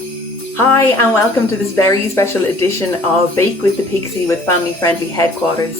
Hi and welcome to this very special edition of Bake with the Pixie with Family Friendly Headquarters.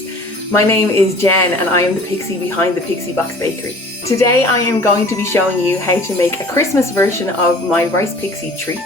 My name is Jen and I am the Pixie behind the PixieBox bakery. Today I am going to be showing you how to make a Christmas version of my Rice Pixie treats.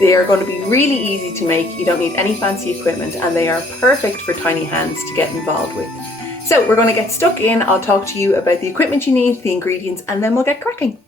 They are going to be really easy to make, you don't need any fancy equipment, and they are perfect for tiny hands to get involved with. So we're going to get stuck in. I'll talk to you about the equipment you need, the ingredients, and then we'll get cracking.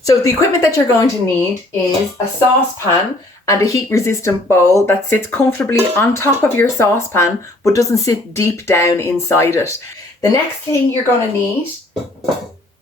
So the equipment that you're going to need is a saucepan and a heat resistant bowl that sits comfortably on top of your saucepan but doesn't sit deep down inside it. The next thing you're going to need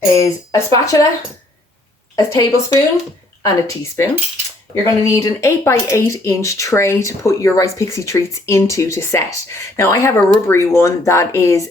is a spatula, a tablespoon and a teaspoon. You're going to need an 8x8 tray to put your Rice Pixie treats into to set. Now I have a rubbery one that is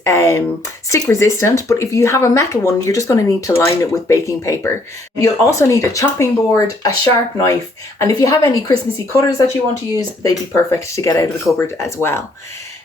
stick resistant, but if you have a metal one, you're just going to need to line it with baking paper. You'll also need a chopping board, a sharp knife, and if you have any Christmassy cutters that you want to use, they'd be perfect to get out of the cupboard as well.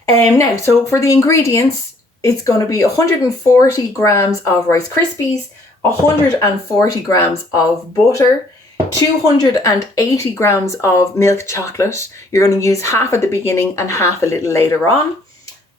Now, so for the ingredients, it's going to be 140 grams of Rice Krispies, 140 grams of butter, 280 grams of milk chocolate. You're going to use half at the beginning and half a little later on.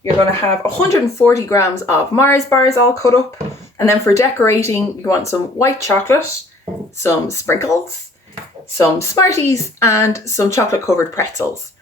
You're going to have 140 grams of Mars bars all cut up. And then for decorating, you want some white chocolate, some sprinkles, some Smarties, and some chocolate covered pretzels.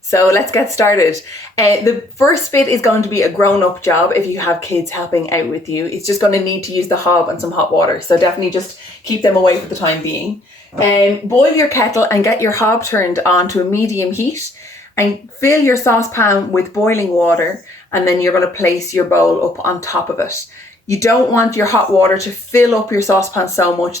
So let's get started. The first bit is going to be a grown-up job if you have kids helping out with you. It's just going to need to use the hob and some hot water. So definitely just keep them away for the time being. Boil your kettle and get your hob turned on to a medium heat and fill your saucepan with boiling water, and then you're going to place your bowl up on top of it. You don't want your hot water to fill up your saucepan so much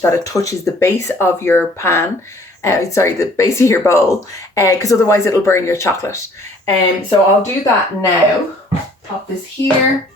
that it touches the base of your pan. The base of your bowl, because otherwise it'll burn your chocolate. So I'll do that now. Pop this here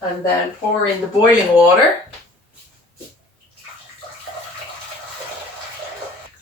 and then pour in the boiling water.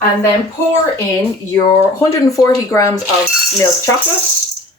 And then pour in your 140 grams of milk chocolate,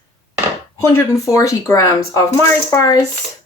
140 grams of Mars bars,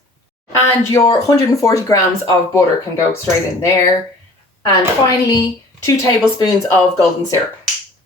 and your 140 grams of butter can go straight in there. And finally, 2 tablespoons of golden syrup.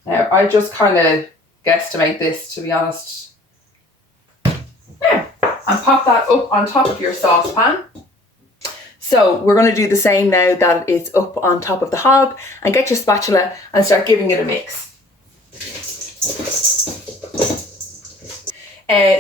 Now, I just kind of guesstimate this, to be honest. Now, and pop that up on top of your saucepan. So we're going to do the same now that it's up on top of the hob, and get your spatula and start giving it a mix.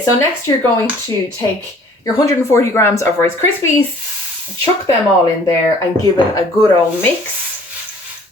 So next you're going to take your 140 grams of Rice Krispies, chuck them all in there and give it a good old mix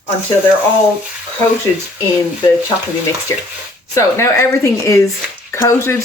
until they're all coated in the chocolatey mixture. So now everything is coated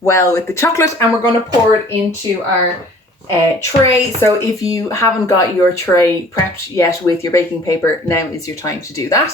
well with the chocolate, and we're going to pour it into our tray. So if you haven't got your tray prepped yet with your baking paper, now is your time to do that.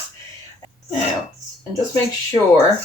Now, and just make sure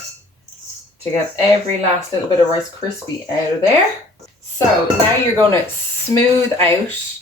to get every last little bit of Rice Krispie out of there. So now you're going to smooth out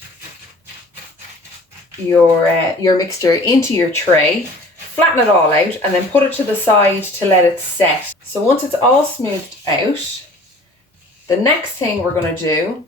your mixture into your tray, flatten it all out, and then put it to the side to let it set. So once it's all smoothed out, the next thing we're going to do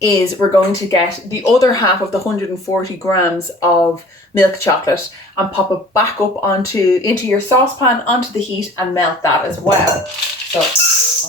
is we're going to get the other half of the 140 grams of milk chocolate and pop it back up into your saucepan onto the heat and melt that as well. So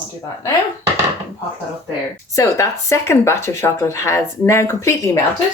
I'll do that now and pop that up there. So that second batch of chocolate has now completely melted.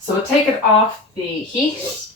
So we'll take it off the heat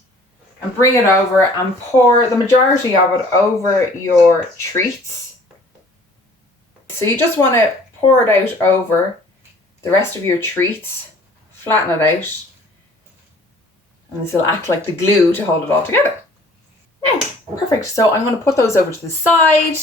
and bring it over and pour the majority of it over your treats. So you just want to pour it out over the rest of your treats, flatten it out, and this will act like the glue to hold it all together. Now, perfect. So I'm going to put those over to the side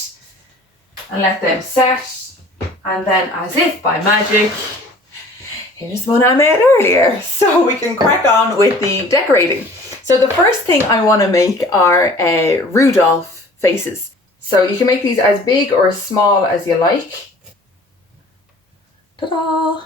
and let them set. And then, as if by magic, here's one I made earlier, so we can crack on with the decorating. So the first thing I want to make are Rudolph faces. So you can make these as big or as small as you like. Ta-da!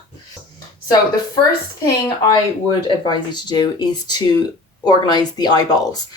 So the first thing I would advise you to do is to organise the eyeballs.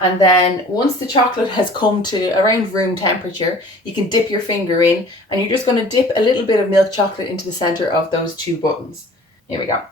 And then once the chocolate has come to around room temperature, you can dip your finger in, and you're just going to dip a little bit of milk chocolate into the centre of those 2 buttons. Here we go.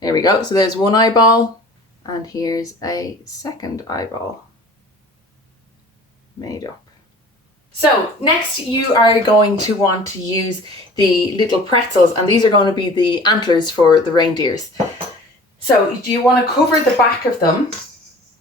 There we go. So there's one eyeball And here's a second eyeball made up. So next you are going to want to use the little pretzels, and these are going to be the antlers for the reindeers. So you want to cover the back of them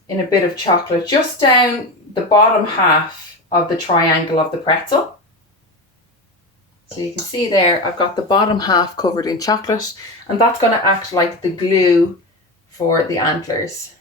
in a bit of chocolate, just down the bottom half of the triangle of the pretzel. So you can see there, I've got the bottom half covered in chocolate, and that's going to act like the glue for the antlers.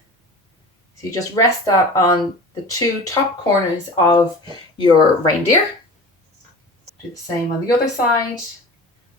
So you just rest that on the two top corners of your reindeer. Do the same on the other side.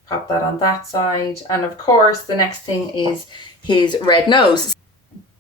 Pop that on that side. And of course, the next thing is his red nose.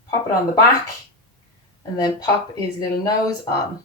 Pop it on the back and then pop his little nose on.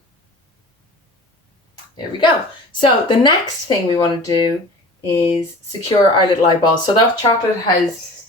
There we go. So the next thing we want to do is secure our little eyeballs. So that chocolate has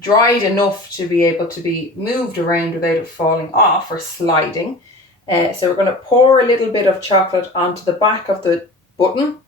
dried enough to be able to be moved around without it falling off or sliding. So we're going to pour a little bit of chocolate onto the back of the button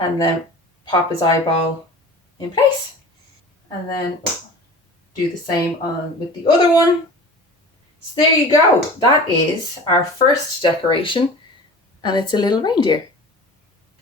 and then pop his eyeball in place. And then do the same on with the other one. So there you go. That is our first decoration, and it's a little reindeer.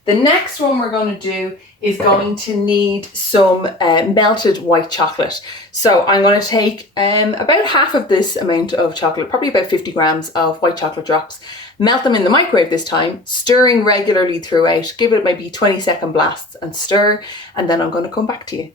The next one we're going to do is going to need some melted white chocolate. So I'm going to take about half of this amount of chocolate, probably about 50 grams of white chocolate drops, melt them in the microwave this time, stirring regularly throughout, give it maybe 20-second blasts and stir, and then I'm going to come back to you.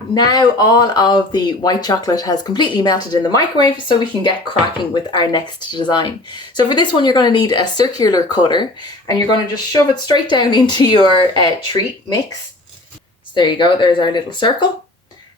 Now all of the white chocolate has completely melted in the microwave, so we can get cracking with our next design. So for this one you're going to need a circular cutter, and you're going to just shove it straight down into your treat mix. So there you go, there's our little circle.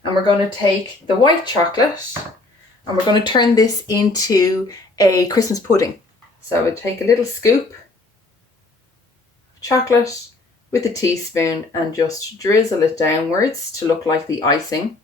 And we're going to take the white chocolate and we're going to turn this into a Christmas pudding. So we'll take a little scoop of chocolate with a teaspoon and just drizzle it downwards to look like the icing.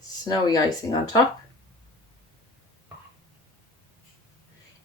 Snowy icing on top.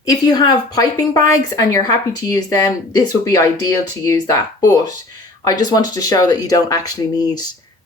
If you have piping bags and you're happy to use them, this would be ideal to use that. But I just wanted to show that you don't actually need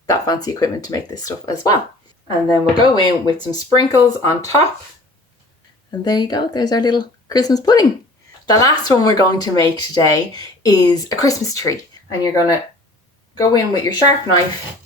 that fancy equipment to make this stuff as well. And then we'll go in with some sprinkles on top. And there you go, there's our little Christmas pudding. The last one we're going to make today is a Christmas tree. And you're going to go in with your sharp knife.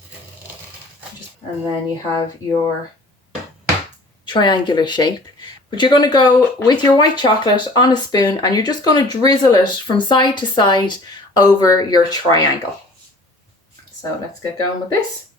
And then you have your triangular shape. But you're going to go with your white chocolate on a spoon and you're just going to drizzle it from side to side over your triangle. So let's get going with this.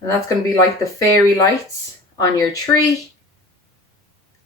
And that's going to be like the fairy lights on your tree.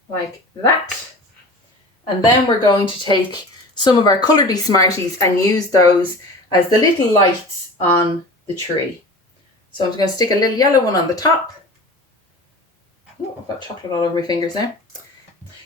Like that. And then we're going to take some of our Colourdy Smarties and use those as the little lights on the tree. So I'm just going to stick a little yellow one on the top. Oh, I've got chocolate all over my fingers now.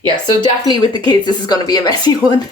Yeah, so definitely with the kids this is going to be a messy one.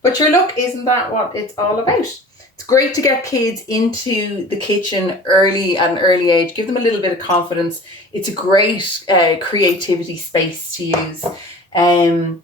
But sure, look, isn't that what it's all about? It's great to get kids into the kitchen early at an early age, give them a little bit of confidence. It's a great creativity space to use. And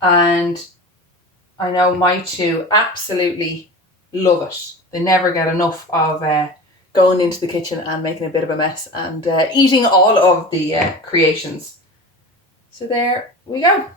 I know my two absolutely love it. They never get enough of going into the kitchen and making a bit of a mess and eating all of the creations. So there we go.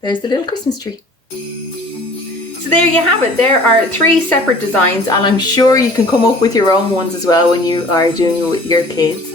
There's the little Christmas tree. So there you have it. There are 3 separate designs, and I'm sure you can come up with your own ones as well when you are doing it with your kids.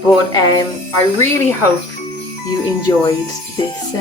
But I really hope you enjoyed this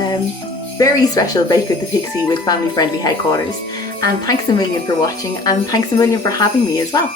very special Bake with the Pixie with family friendly headquarters. And thanks a million for watching, and thanks a million for having me as well.